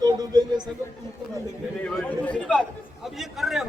तो डूबेंगे सब। दूसरी बात, अब ये कर रहे हो,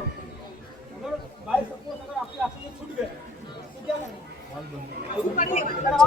अगर बाय सपोज अगर आपके हाथ से ये छूट गए तो क्या करना? आप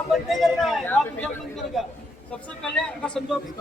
बंद नहीं करना है, आप जब बंद करेगा सबसे पहले अगर समझो नहीं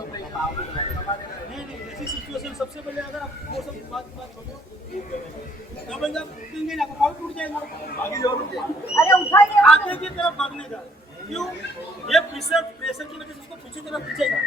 ऐसी सिचुएशन, सबसे पहले अगर आप वो सब बात छोड़ो, जब बंदा उठेंगे ना तो टूट जाएगा, आगे जाओ, अरे उठाइए आगे की तरफ भागने का। क्यों? ये प्रेशर की वजह से उसको पीछे तरफ खींचेगा,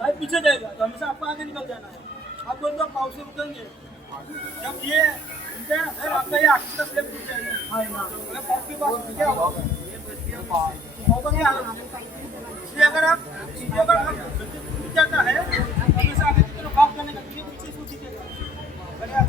भाई पीछे जाएगा, तो हमेशा आपको आगे निकल जाना है। आप बोलते हो पाव से उठेंगे, जब ये फिर आपका ये आगे का स्लेप टूट जाएगा। पाव के पास क्या होगा? इसलिए अगर आप जाता है हमेशा आगे की तरफ भाग करने का, पीछे इसको खींचेगा। पहले आप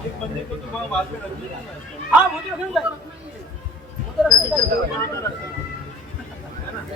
एक बंदे को तो वहाँ बाद में रख दिया हाँ वो तो रखेंगे,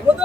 वो तो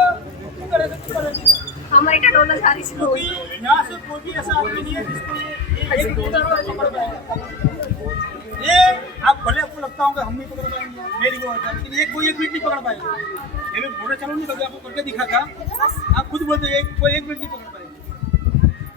हमारी टटोला सारी से क्योंकि यहाँ से कोई भी ऐसा आदमी नहीं है जिसको ये एक पकड़ पाएगा। ये आप भले आपको लगता होगा हम नहीं पकड़ पाएंगे, मेरी को होता है, लेकिन ये कोई एक मिनट नहीं पकड़ पाएगा। ये मैं बोलना चालू नहीं कभी आपको करके दिखा था, आप खुद बोलते कोई एक मिनट नहीं पकड़ पाएंगे।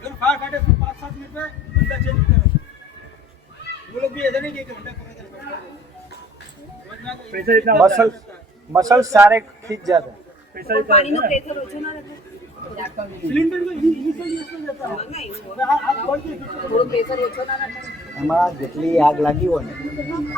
अगर फायर फाइटर 5-7 मिनट में बंदा चेंज कर, वो लोग भी ऐसा नहीं कि एक घंटा पकड़ प्रेशर इतना मसल सारे खींच जाते हैं। प्रेशर इतना पानी में प्रेशर ओछो ना रखे सिलेंडर में इनिशियल यूज में जाता है। आप बोल के થોડું પ્રેશર ઓછો ના રાખે એમાં જેટલી આગ લાગી હોય ને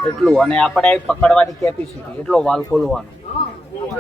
એટલું, અને આપણે પકડવાની કેપેસિટી એટલો વાલ ખોલવાનો. આપણે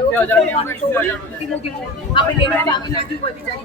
લેવા આવી નથી કોઈ બીજાની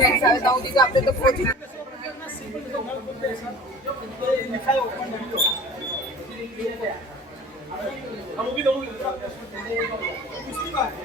જેન્ટ્સ આવે તો સુધી આપણે તો પહોંચી लिखा है ओपन वीडियो, हम भी दूंगी उसकी बात है।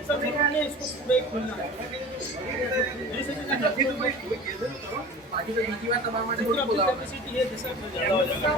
ऐसा नहीं है इसको पूरा ही खोलना है, जैसे कि जल्दी तो भाई बाकी तो बीजी बात तमाम માટે पूरा बोला कैपेसिटी है, जैसा ज्यादा हो जाएगा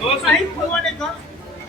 तो सही खोलवाने का।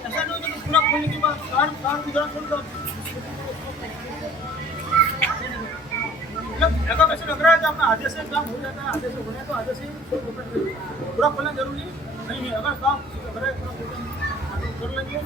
ऐसा नहीं हो कि पूरा खोलने के बाद कार गुजरा छोड़ दो। अगर वैसे लग रहा है कि अपना आधे से काम हो जाता है, आधे से होने तो आधे से पूरा खोलना जरूरी नहीं है। अगर काम लग रहा है पूरा कर लेंगे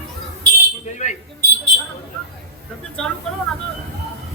जब भी चालू करो ना तो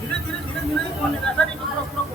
धीरे धीरे खोलने का, ऐसा नहीं कि पूरा खोल दो।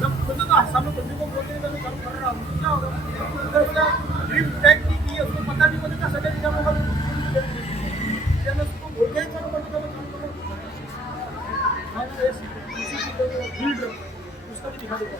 जब बंदे को सामने बंदे को बोलते हैं तो मैं चालू कर रहा हूँ, क्या होगा अगर उसका ग्रिप टाइट नहीं की है, उसको पता नहीं पड़ेगा सडन क्या होगा, उसको बोल के चालू कर दो। उसका भी दिखा देगा।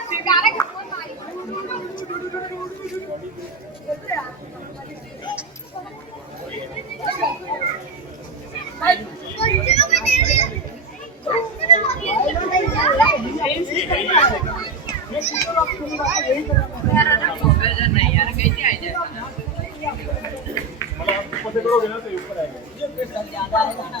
ऐसे करोगे ना तो ये ऊपर आएगा। जो प्रेशर ज्यादा आएगा ना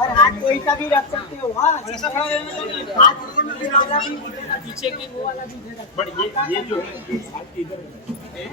और हाथ कोई सा भी रख सकते हो। हाँ ऐसा खड़ा रहना चाहिए, हाथ ऊपर में भी वाला भी पीछे की वो वाला भी दे सकते बट ये जो है ये हाथ के इधर है,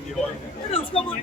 हो। उसको बोल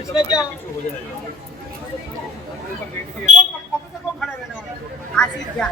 इसमें क्या हो जाएगा, कौन खड़ा रहने वाला है? आशीष क्या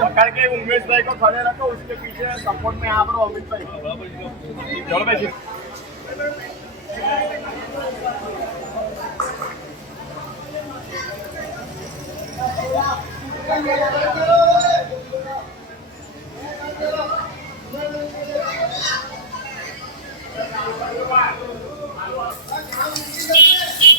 पकड़ के उमेश भाई को खड़े रखो, उसके पीछे सपोर्ट में यहाँ पर अमित भाई। चलो भाई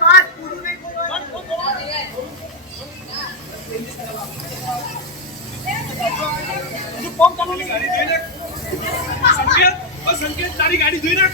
बात पूरी नहीं कौन करने संकेत तारी गाड़ी धोई रख,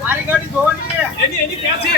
मारी गाड़ी धोनी है एनी क्या છે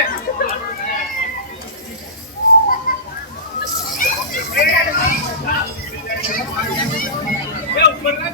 એ ઉપર ના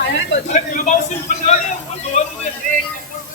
अरे बाउसी ऊपर जा दे, ऊपर धोवा दे।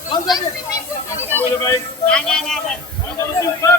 कौन सा बोले भाई बाउसी ऊपर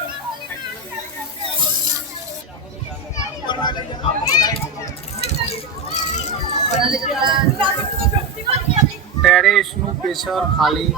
ટેરેસનું પ્રેશર ખાલી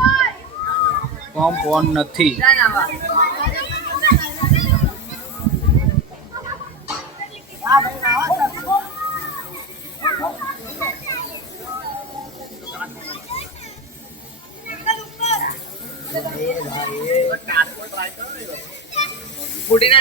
પંપ ઓન નથી. फुटी ना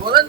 बोलो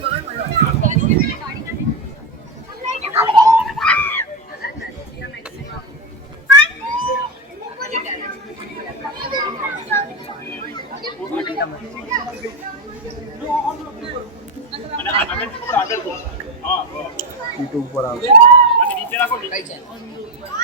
યુટ્યુબ પર આવશે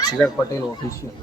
ચિરાગ પટેલ ઓફિશિયલ.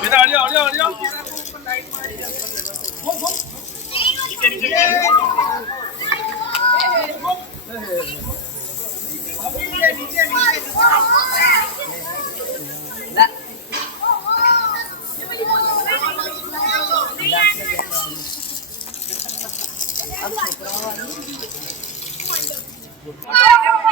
बेटा आ जाओ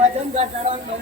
वजन घटाड़વાનું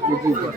કેજી પર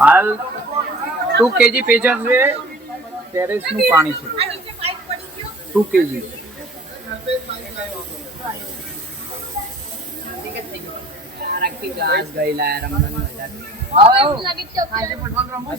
હાલ 2 kg પેજર છે. ટેરેસનું પાણી છે 2 kg. रखी घास गईला यार रमजान मजा आज फुटबॉल रमो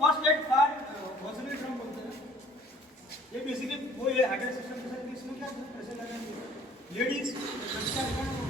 फर्स्ट एड कार्ड वॉशिंग बोलते हैं. ये बेसिकली वो ये हाइड्रेट सिस्टम के साथ इसमें क्या प्रेशर लगाना है. लेडीज बच्चा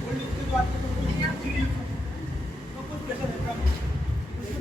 ओल्ड एज के जो आते हैं तो कुछ प्रेशर रहता है,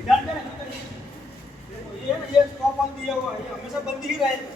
ध्यान देना है. ये स्टॉप ऑन दिया हुआ है, ये हमेशा बंद ही रहेगा।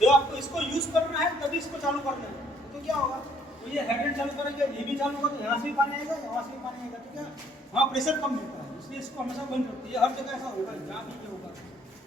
तो आपको इसको यूज करना है तभी इसको चालू करना है। तो क्या होगा, तो ये हेड चालू करेंगे, ये भी चालू होगा तो यहाँ से भी पानी आएगा, यहाँ से भी पानी आएगा, तो क्या वहाँ प्रेशर कम मिलता है, इसलिए इसको हमेशा बंद रखते हैं। हर जगह ऐसा होगा, जहाँ भी ये होगा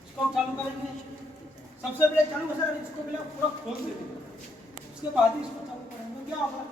इसको हम चालू करेंगे। सबसे पहले चालू कैसे करेंगे, इसको पहले पूरा खोल देंगे, उसके बाद ही इसको चालू करेंगे। तो क्या होगा,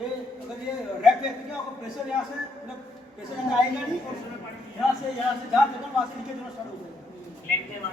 ये अगर ये रैक है तो क्या होगा, प्रेशर यहाँ से मतलब प्रेशर यहाँ आएगा नहीं, और यहाँ से जहाँ जगह वहाँ से नीचे देना स्टार्ट हो जाएगा।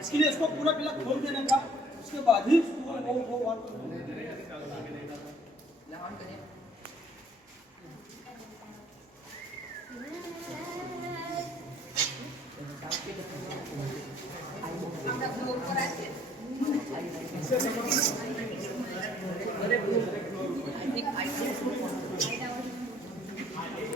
इसके लिए इसको पूरा पहले खोल देने का, उसके बाद ही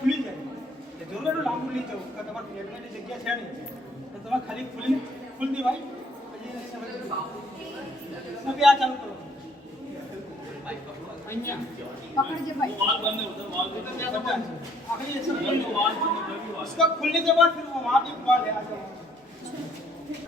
खुली जाए जरूर लांबू ली जाऊ का તમારા ફ્લેટમાં જગ્યા છે નહીં તો તમે ખાલી ખુલ દેવાય પછી આ ચાલુ કરો અહીંયા पकड़िए भाई वाल बंद है उधर, वाल उधर क्या करता है? आखिरी ऐसे खोल दो। वाल बंद है, कोई भी वाल। उसका खुलने के बाद फिर वो वहाँ पे वाल है आगे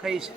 કઈ છે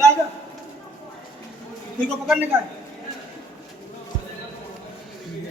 लाएगा, देखो पकड़ने का है।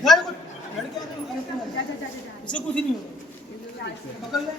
घर को लड़के आते हैं, इसे कुछ नहीं होगा, पकड़ ले,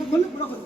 खोल ले, पूरा खोल।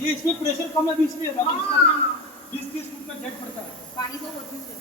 ये इसमें प्रेशर कम है, इसलिए 20-30 फुट में जेट पड़ता है। पानी को होती है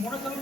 मोटर चालू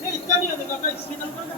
नहीं, इतना नहीं होगा, अपना इसमें चालू करेंगे,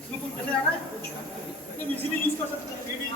इसमें कुछ प्रेशर आ रहा है, ये इजीली यूज कर सकते हैं। लेडीज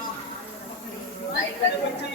बच्चे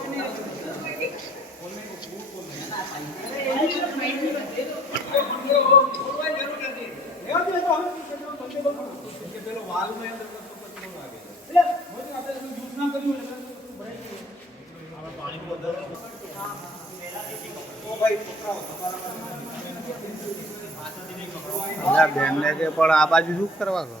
બેન ને કે પણ આ બાજુ શું કરવા ગયો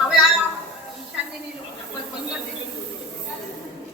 હવે આ શાંતિ નહીં લો બસ બંધ કરી દે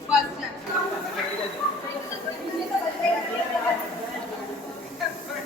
બસ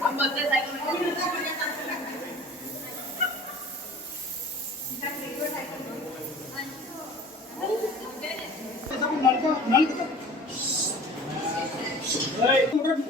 हम बदले साइकिल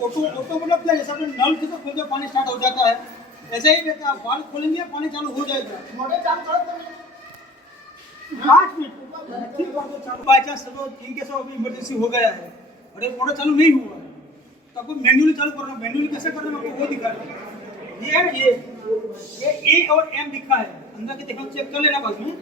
ऑटो मतलब क्या, जैसा नल से तो खोलते पानी स्टार्ट हो जाता है, ऐसे ही रहता है। वाल्व खोलेंगे पानी चालू हो जाएगा। मोटर चालू करो 5 मिनट ठीक कर दो चालू। By chance in case of emergency हो गया है और एक मोटर चालू नहीं हुआ है तो आपको मैन्युअली चालू करना। मैन्युअली कैसे करना आपको वो दिखा रहा है। ये है ये ए और एम लिखा है, अंदर के देखो चेक कर लेना बाद में।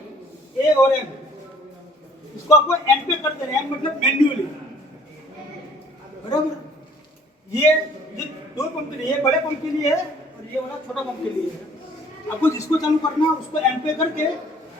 ए और एम, इसको आपको एम पे कर देना। एम मतलब मैन्युअली, बराबर। ये दो पंप के लिए, ये बड़े पंप के लिए है और ये वाला छोटा पंप के लिए है। आपको जिसको चालू करना है उसको एम पे करके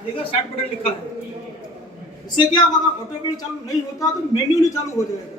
देखो स्टार्ट बटन लिखा है। इससे क्या होगा, ऑटोमेटिक चालू नहीं होता तो मैन्युअली चालू हो जाएगा।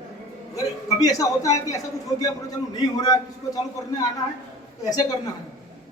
अगर कभी ऐसा होता है कि ऐसा कुछ हो गया, मोटर चालू नहीं हो रहा है, इसको चालू करने आना है तो ऐसे करना है।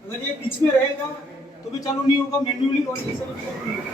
अगर ये बीच में रहेगा तो भी चालू नहीं होगा मैन्युअली, और ऐसे भी चालू नहीं होगा।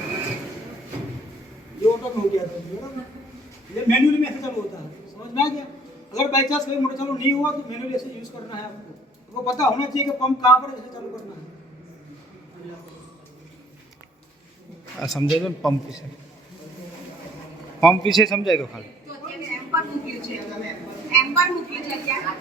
ये ऑटो में हो गया था, ये मैन्युअली में ऐसे चालू होता है। समझ में आ गया। अगर बाई चांस कहीं मोटर चालू नहीं हुआ तो मैन्युअली ऐसे यूज़ करना है। आपको पता होना चाहिए कि पंप कहाँ पर ऐसे चालू करना है। સમજાય તો પંપ વિશે સમજાય તો ખાલી તો અત્યારે એમ પર મૂક્યું છે એમ પર મૂક્યું છે ક્યાં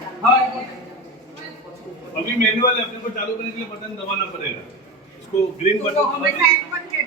अभी मैनुअल है, अपने को चालू करने के लिए बटन दबाना पड़ेगा। इसको ग्रीन તો बटन હંમેશા એમ પર છે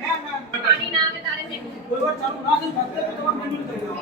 પાણી ના આવે તારે कोई बार चालू ना नहीं करते तो मैन्युअल करेगा।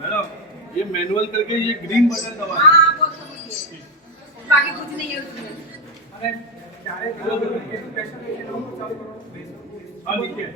मैडम ये मैनुअल करके ये ग्रीन बटन दबाना हाँ वो समझिए, बाकी कुछ नहीं है उसमें। हाँ नीचे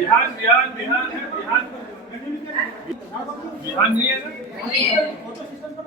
बिहान बिहान बिहान है बिहान बिहान नहीं है ना फोटो सिस्टम पर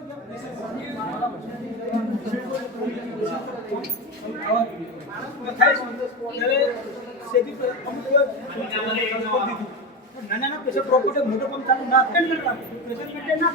ना प्रेशर प्रॉपर्टी मोटर पंप चालू ना प्रेशर मेंटेन ना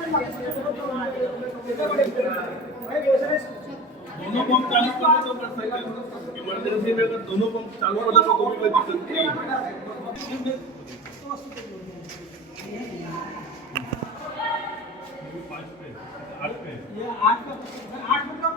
दोनों पंप चालू करना तो कर सकते हैं इमरजेंसी में अगर दोनों पंप चालू करना तो कोई दिक्कत नहीं है ये 8 मतलब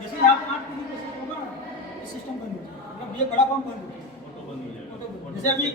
जैसे यहाँ पे 8 प्रेशर होगा ना ये सिस्टम बंद हो जाएगा, मतलब ये बड़ा पंप बंद हो जाएगा, जैसे अभी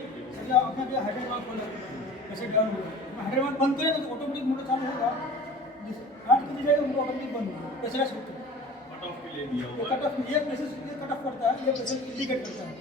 अपना जो हाइड्रोलिक पंप खोला प्रेशर डाउन हो गया, हाइड्रोलिक पंप बंद करें तो ऑटोमेटिक मोटर चालू होगा, 8 की जाएगा उनको ऑटोमेटिक बंद होगा, प्रेशर होता है कट ऑफ के लिए दिया हुआ कट ऑफ ये प्रेशर कट ऑफ करता है, ये प्रेशर इंडिकेट करता है,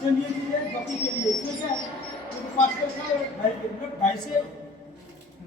सेम ये चीज़ है जॉकी के लिए, इसमें क्या है तो 5 का 2.5 से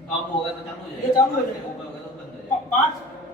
काम होगा तो चालू हो ये जाएगा, चालू हो जाएगा, होगा तो बंद हो जाएगा।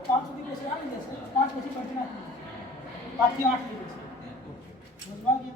5 की प्रेशर आ नहीं जैसे 5 बजे कंटिन्यू 5 की 8 की समझ गया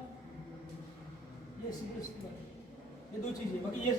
ये सीधे ये दो चीज़ें बाकी ये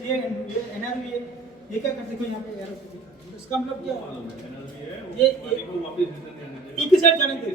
एनआरवी है ये क्या करते देखो यहाँ पे एरो से दिखा इसका मतलब क्या ये एक ही साइड जाने के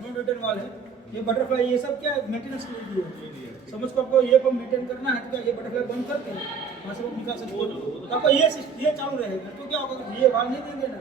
नॉन रिटर्न वाल है ये बटरफ्लाई ये सब क्या मेंटेनेंस के लिए है समझ को आपको ये पंप मेंटेन करना है तो क्या ये बटरफ्लाई बंद करके वहाँ से वो निकाल सकते हो तो आपको ये चालू रहेगा तो क्या होगा ये वाल नहीं देंगे ना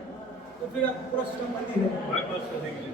तो फिर आपको पूरा सिस्टम बंद ही रहेगा बाईपास करने के लिए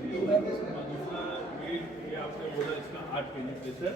दूसरा ये आपने बोला इसका 8 kg प्रेशर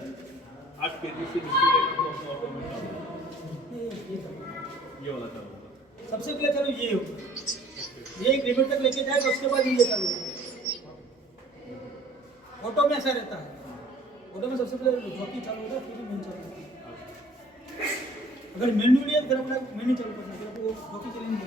8 kg से नीचे रहेगा तो अपना ऑटो में चालू होगा ये वाला चालू होगा सबसे पहले चलो ये होगा ये एक लिमिट तक लेके जाएगा उसके बाद ये चालू होगा ऑटो में ऐसा रहता है ऑटो में सबसे पहले जॉकी चालू होगा फिर मेन चालू होगा अगर मैनुअली है फिर अपना मैन चालू करना फिर आपको जॉकी चलेंगे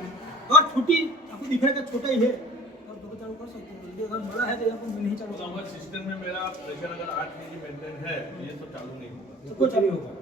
और छोटी आपको दिख रहा है छोटा ही है और जॉकी चालू कर सकते हो अगर बड़ा है तो यहाँ पर नहीं चालू तो अगर सिस्टम में मेरा प्रेशर अगर 8 kg मेंटेन है तो ये सब चालू नहीं होगा तो कुछ नहीं होगा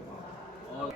और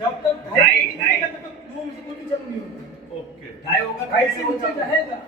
जब तक ढाई तब तक 2 में से कोई चालू नहीं होगा ओके ढाई से नीचे रहेगा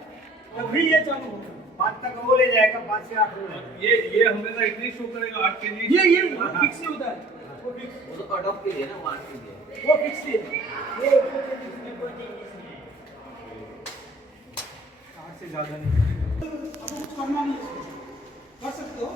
तभी ये चालू होगा 5 तक वो ले जाएगा, 5 से 8 हो जाएगा। ये हमेशा इतनी शो करेगा 8 kg ये फिक्स ही होता है वो फिक्स वो तो कट ऑफ के लिए ना, मार्क के लिए। वो फिक्स ही है ये से ज़्यादा नहीं। आपको कुछ करना नहीं है कर सकते हो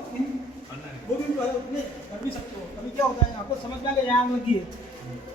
वो भी जो है उसमें कर भी सकते हो कभी क्या होता है आपको समझ में आ गया यहाँ लगी है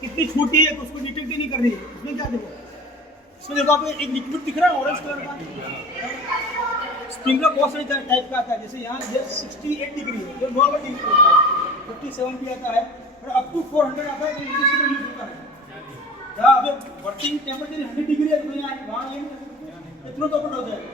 कितनी छोटी है तो उसको डिटेक्ट ही नहीं कर रही है उसमें क्या देखो इसमें देखो आपको एक लिक्विड दिख रहा है ऑरेंज कलर का स्प्रिंकलर बहुत सारे टाइप का आता है जैसे यहाँ ये 68 डिग्री है जो नॉर्मल डिग्री होता है 57 भी आता है और अप टू 400 आता है तो इंडस्ट्री में यूज होता है जहाँ अभी वर्किंग टेम्परेचर 100 डिग्री है तो यहाँ वहाँ ये इतना तो हो जाएगा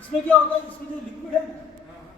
इसमें क्या होता है इसमें जो लिक्विड है ना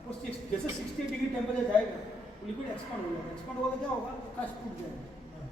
वो जैसे 60 डिग्री टेम्परेचर जाएगा तो लिक्विड एक्सपांड हो जाएगा एक्सपांड होगा क्या होगा कट टूट जाएगा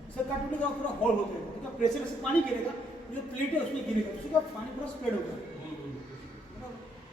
इसका कट टूटेगा पूरा होल हो जाएगा तो क्या प्रेशर से पानी गिरेगा जो प्लेट है उसमें गिरेगा उसके बाद पानी पूरा स्प्रेड होगा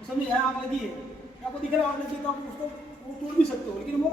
समझे यहाँ आग लगी है आपको दिख रहा है आग लगी है तो आप उसको वो तोड़ भी सकते हो लेकिन वो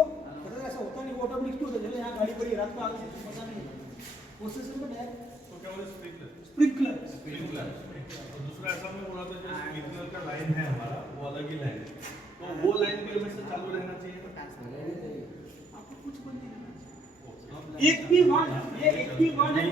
ऐसा होता नहीं वो ऑटोमेटिक होता है जैसे यहाँ गाड़ी पड़ी रात को आग लगी पता नहीं वो सिस्टम में डायरेक्ट स्प्रिंकलर तो दूसरा ऐसा मैं बोला था जो स्प्रिंकलर का लाइन है हमारा वो अलग ही लाइन है तो वो लाइन भी हमेशा चालू रहना चाहिए आपको कुछ बंद नहीं करना चाहिए एक भी वाल ये एक भी वाल है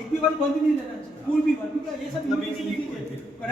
एक भी वाल बंद नहीं रहना चाहिए कोई भी वाल क्योंकि ये सब नमी नहीं है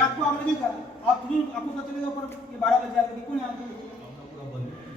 रात को आग लगेगा आप आपको पता चलेगा पर ये 12 बजे आग लगी कौन आग लगी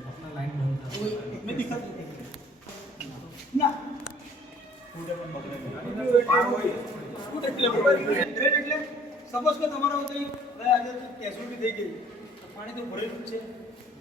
अपना लाइन बंद कर। में दिक्कत नहीं ना સપોઝ કે તમારો કંઈ આજે કેસ્યુલિટી થઈ ગઈ પાણી તો ભરેલું જ છે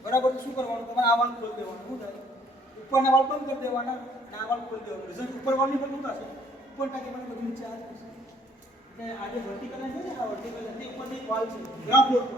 બરાબર તો શું કરવાનું તમારે આ વાલ ખોલી દેવાનું શું થાય ઉપરના વાલ બંધ કરી દેવાના અને આ વાલ ખોલી દેવાનું રિઝલ્ટ ઉપર વાલની પણ શું થશે ઉપર ટાંકીમાંથી બધું નીચે આ થશે એટલે આજે વર્ટિકલ લાઈન છે ને આ વર્ટિકલ લાઈનની ઉપરની એક વાલ છે ગ્રાઉન્ડ ફ્લોર પર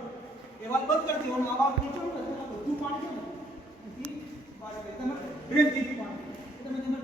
એ વાલ બંધ કરી દેવાનું આ વાલ નીચે બધું પાણી છે ને એથી બહાર આવે તમે ડ્રેન થઈ ગયું પાણી તમે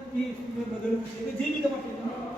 बदलू जे भी तुम्हारे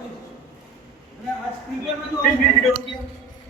आज स्प्रिंकलर में जो हीटर हो गया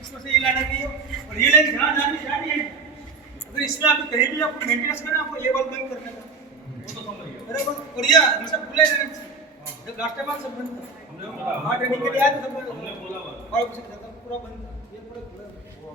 इसमें से ये लाइन आ गई है और ये लाइन जहाँ जानी है अगर इसमें आप कहीं भी आपको मेंटेनेंस करना आपको ये वाल बंद करना है वो तो समझ गया बराबर और ये हमेशा खुला रहना चाहिए जब लास्ट टाइम सब बंद था हमने बोला हाँ ट्रेनिंग के लिए आया था सब बंद हमने था बोला बात और कुछ नहीं था पूरा बंद था ये पूरा खुला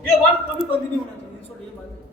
ये वाल्व कभी बंद नहीं होना चाहिए इंसोर्ट ये बात है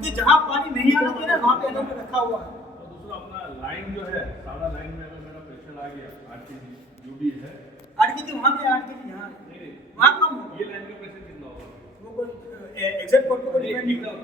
कि जहाँ पानी नहीं आना चाहिए ना वहाँ पे एनएल पे रखा हुआ है और दूसरा अपना लाइन जो है सारा लाइन में अगर मेरा प्रेशर आ गया 8 kg जो भी है 8 kg वहाँ पे 8 kg यहाँ नहीं नहीं वहाँ कम होगा ये लाइन का प्रेशर कितना होगा वो कोई एग्जैक्ट कोड को डिपेंड नहीं एकदम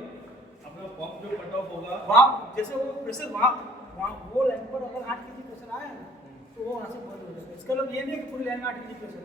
अपना पंप जो कट ऑफ होगा वहाँ जैसे वो प्रेशर वहाँ वो लाइन पर अगर 8 kg प्रेशर आया ना तो वो वहाँ से बंद हो जाएगा इसका मतलब ये नहीं है कि पूरी लाइन में 8 kg प्रेशर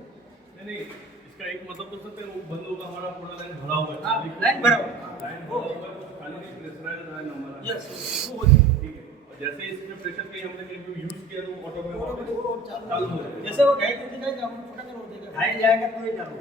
है नहीं इसका एक मतलब तो सकते हैं वो बंद होगा हमारा पूरा लाइन भरा हुआ है हाँ लाइन भरा हुआ लाइन भरा हुआ है खाली नहीं प्रेशराइज लाइन हमारा यस वो हो जाएगा ठीक है और जैसे इसमें प्रेशर कहीं हमने कहीं यूज किया तो ऑटो में ऑटोमेटिक वो चालू हो जाएगा जैसे वो गाइड करके जाएगा हम छोटा कर देगा हाई जाएगा तो ये चालू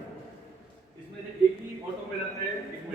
इसमें जो एक ही ऑटो में रहता है एक में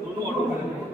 दोनों ऑटो में रहते हैं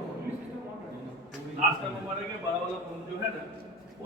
लास्ट टाइम हमारे के बड़ा वाला पंप जो है ना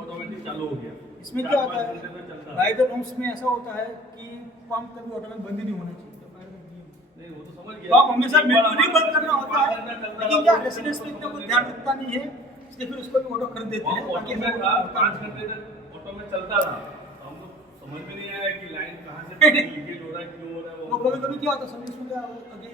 ऑटोमेटिक चालू हो गया इसमें क्या होता 4-5 घंटे में चलता है राइडर नोट्स में ऐसा होता है कि पंप कभी ऑटोमेटिक बंद ही नहीं होना चाहिए तो फायर में नियम नहीं वो तो समझ गया पंप हमेशा मैन्युअली बंद करना होता है लेकिन क्या रेसिडेंस पे इतना कोई ध्यान रखता नहीं है इसलिए फिर उसको भी ऑटो कर देते हैं ऑटो में था 5 घंटे तक ऑटो में चलता रहा तो हमको समझ में नहीं आया कि लाइन कहाँ से लीकेज हो रहा है क्यों हो रहा है वो कभी कभी क्या होता है सर्विस में क्या अभी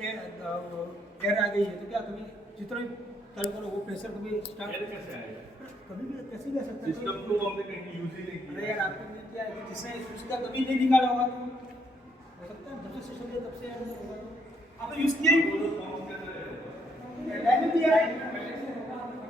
एयर आ गई है तो क्या कभी जितना भी चालू करो वो प्रेशर कभी एयर स्टार्ट कैसे आएगा कभी भी कैसे भी आ सकता है सिस्टम को हमने कहीं यूज ही नहीं अरे किया यार आपको ये क्या है कि जिसने उसका कभी नहीं निकाला होगा तो हो सकता है जब से सिस्टम लिया तब से यार होगा तो आपने यूज किया ही लाइन में दिया है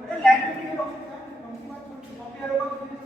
अरे लाइन में दिया हो सकता है पंप की बात पंप यार होगा